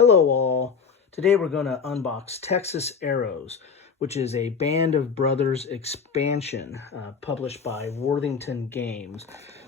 Hello all. Today we're going to unbox Texas Arrows, which is a Band of Brothers expansion published by Worthington Games.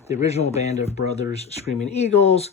The original Band of Brothers Screaming Eagles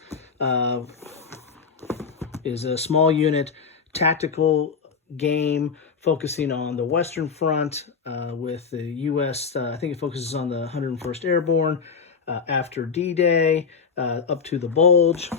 is a small unit tactical game focusing on the Western Front with the U.S. I think it focuses on the 101st Airborne after D-Day up to the Bulge.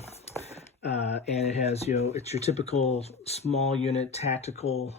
And it has, it's your typical small unit tactical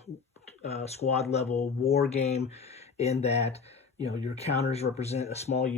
squad level war game in that, your counters represent a small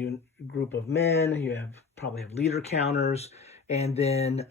group of men. You probably have leader counters, and then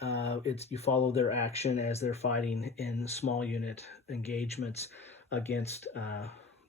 you follow their action as they're fighting in small unit engagements against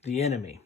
the enemy,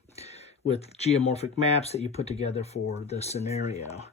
with geomorphic maps that you put together for the scenario.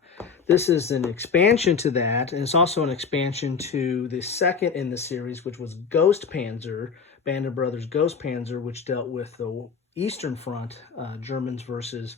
This is an expansion to that, and it's also an expansion to the second in the series, which was Ghost Panzer, Band of Brothers Ghost Panzer, which dealt with the Eastern Front, Germans versus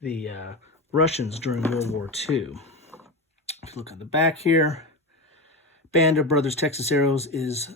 the Russians during World War II. If you look at the back here, Band of Brothers Texas Arrows is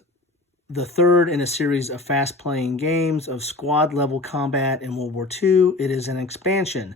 the third in a series of fast-playing games of squad-level combat in World War II. It is an expansion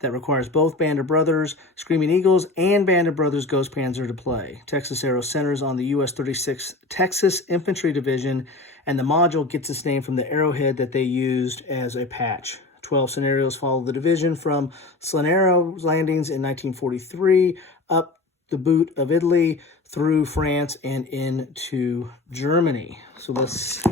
that requires both Band of Brothers Screaming Eagles and Band of Brothers Ghost Panzer to play. Texas Arrows centers on the U.S. 36th Texas Infantry Division, and the module gets its name from the arrowhead that they used as a patch. 12 scenarios follow the division from Slanero landings in 1943 up the boot of Italy through France and into Germany. So let's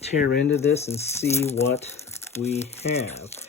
tear into this and see what we have.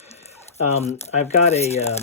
I've got a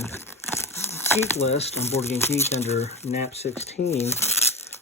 geek list on Board Game Geek under NAP 16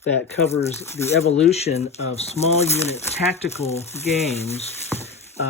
that covers the evolution of small unit tactical games,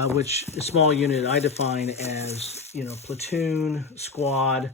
which small unit I define as, platoon, squad,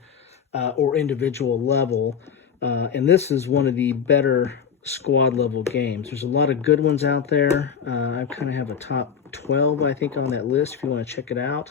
or individual level. And this is one of the better squad level games. There's a lot of good ones out there. I kind of have a top 12, I think, on that list if you want to check it out.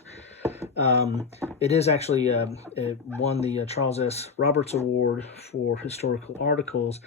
It is actually, it won the Charles S. Roberts Award for historical articles.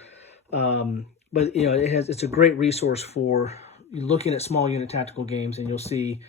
But, it's a great resource for looking at small unit tactical games, and you'll see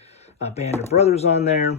Band of Brothers on there,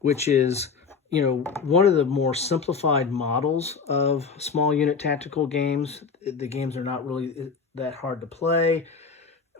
which is, one of the more simplified models of small unit tactical games. The games are not really that hard to play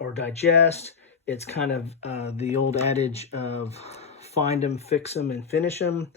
or digest. It's kind of the old adage of find them, fix them, and finish them.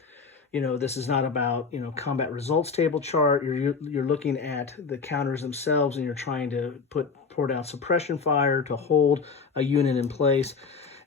This is not about, combat results table chart. You're looking at the counters themselves, and you're trying to pour down suppression fire to hold a unit in place,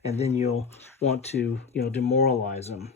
and then you'll want to, demoralize them.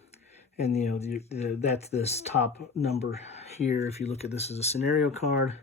And, that's this top number here. If you look at this as a scenario card,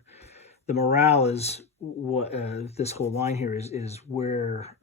the morale is what this whole line here is where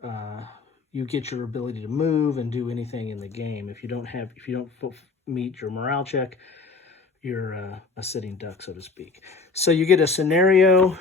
you get your ability to move and do anything in the game. If you don't meet your morale check, you're a sitting duck, so to speak. So you get a scenario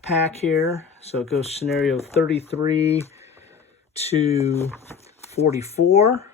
pack here. So it goes scenario 33 to 44.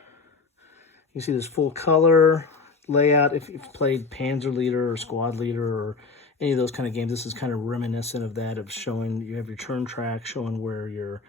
You see this full color layout. If you've played Panzer Leader or Squad Leader or any of those kind of games, this is kind of reminiscent of that, of showing you have your turn track, showing where your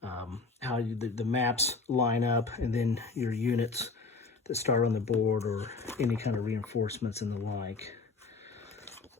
the maps line up, and then your units that start on the board or any kind of reinforcements and the like.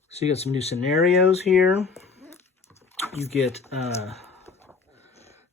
So you got some new scenarios here. You get,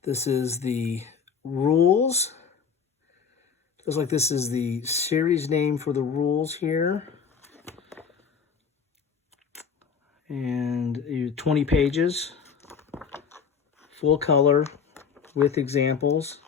this is the rules. Looks like this is the series name for the rules here. And 20 pages, full color with examples.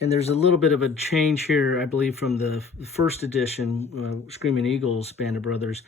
And there's a little bit of a change here, I believe, from the first edition, Screaming Eagles, Band of Brothers,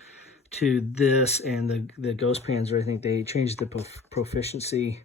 to this and the Ghost Panzer. I think they changed the proficiency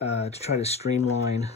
to try to streamline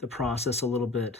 the process a little bit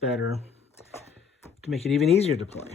better to make it even easier to play.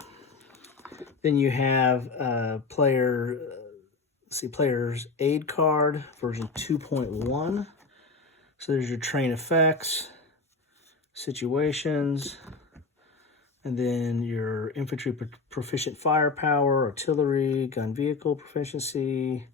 Then you have player's aid card, version 2.1. So there's your train effects, situations, And then your infantry proficient firepower, artillery, gun vehicle proficiency.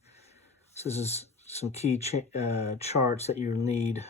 So this is some key charts that you'll need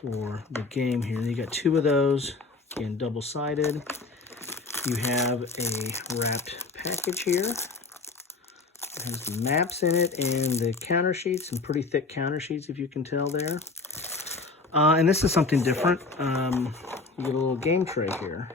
for the game here. And you got 2 of those, again, double-sided. You have a wrapped package here. It has the maps in it and the counter sheets, some pretty thick counter sheets, if you can tell there. And this is something different. You get a little game tray here.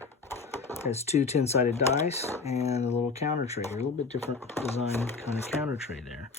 It has 2 10-sided dice and a little counter tray here. A little bit different design kind of counter tray there.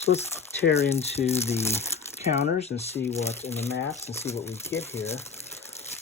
So let's tear into the counters and see what in the maps and see what we get here.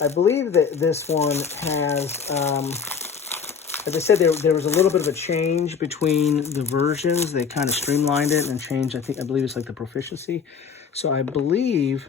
I believe that this one has, as I said, there was a little bit of a change between the versions. They kind of streamlined it and changed, I believe it's like the proficiency. So I believe,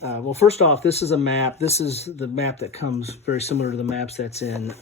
well, first off, this is a map. This is the map that comes very similar to the maps that's in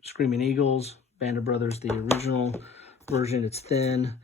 Screaming Eagles, Band of Brothers, the original version. It's thin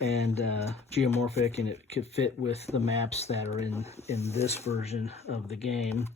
and geomorphic, and it could fit with the maps that are in this version of the game.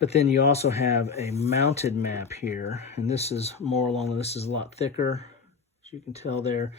But then you also have a mounted map here, and this is more along, this is a lot thicker, as you can tell there.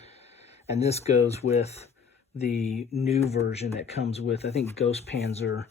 And this goes with the new version that comes with, I think Ghost Panzer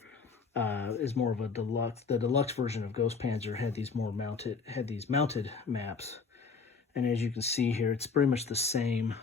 is more of a deluxe. The deluxe version of Ghost Panzer had these mounted maps. And as you can see here, it's pretty much the same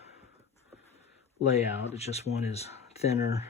layout. It's just one is thinner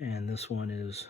and this one is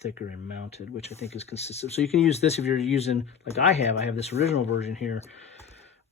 thicker and mounted, which I think is consistent. So you can use this if you're using, like I have this original version here,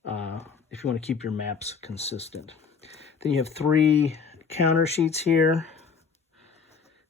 if you want to keep your maps consistent. Then you have 3 counter sheets here,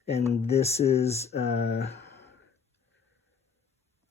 and this is and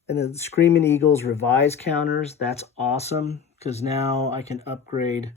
the Screaming Eagles revised counters. That's awesome, because now I can upgrade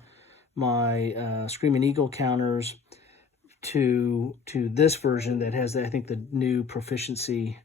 my Screaming Eagle counters to this version that has, I think, the new proficiency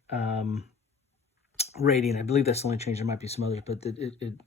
rating. I believe that's the only change. There might be some others, but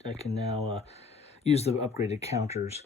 I can now use the upgraded counters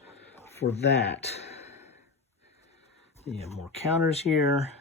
for that. You have more counters here.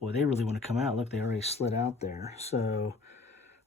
Boy, they really want to come out. Look, they already slid out there. So,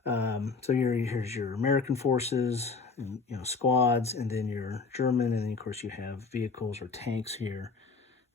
here's your American forces, and squads, and then your German, and then of course you have vehicles or tanks here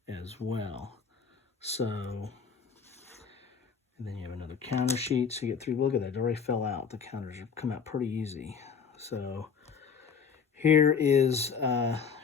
as well. So, and then you have another counter sheet. So you get 3. Look at that, it already fell out. The counters have come out pretty easy. So here is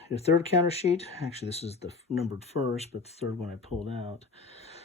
your 3rd counter sheet. Actually, this is the numbered first, but the 3rd one I pulled out.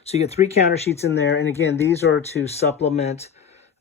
So you get 3 counter sheets in there. And again, these are to supplement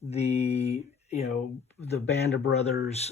the, the Band of Brothers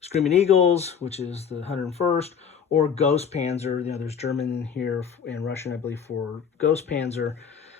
Screaming Eagles, which is the 101st, or Ghost Panzer. There's German in here and Russian, I believe, for Ghost Panzer,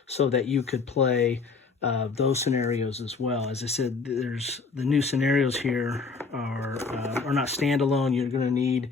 so that you could play those scenarios as well. As I said, there's the new scenarios here are not standalone. You're going to need,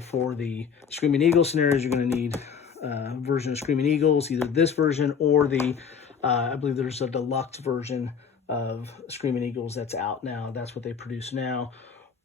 for the Screaming Eagles scenarios, you're going to need a version of Screaming Eagles, either this version or the, I believe there's a deluxe version of Screaming Eagles that's out now. That's what they produce now.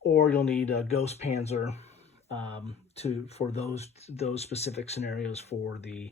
Or you'll need a Ghost Panzer for those specific scenarios for the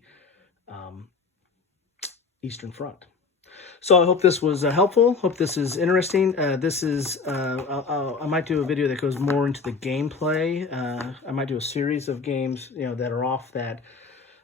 Eastern Front. So I hope this was helpful. Hope this is interesting. This is I might do a video that goes more into the gameplay. I might do a series of games that are off that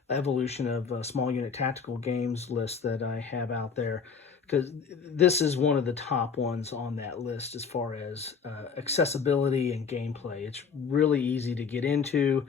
evolution of small unit tactical games list that I have out there, because this is one of the top ones on that list as far as accessibility and gameplay. It's really easy to get into.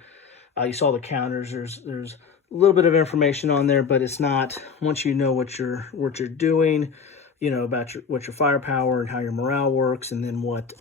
You saw the counters. There's a little bit of information on there, but it's not, once you know what you're doing, about what your firepower and how your morale works, and then what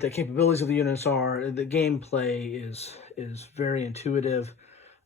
the capabilities of the units are. The gameplay is very intuitive,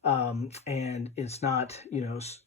and it's not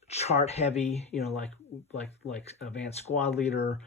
chart heavy, like Advanced Squad Leader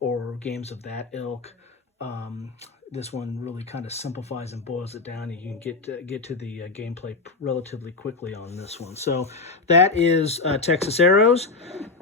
or games of that ilk. This one really kind of simplifies and boils it down, and you can get to the gameplay relatively quickly on this one. So that is Texas Arrows.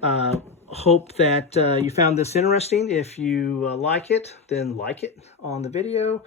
Hope that you found this interesting. If you like it, then like it on the video,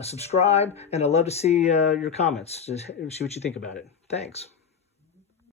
subscribe, and I'd love to see your comments. Just see what you think about it. Thanks.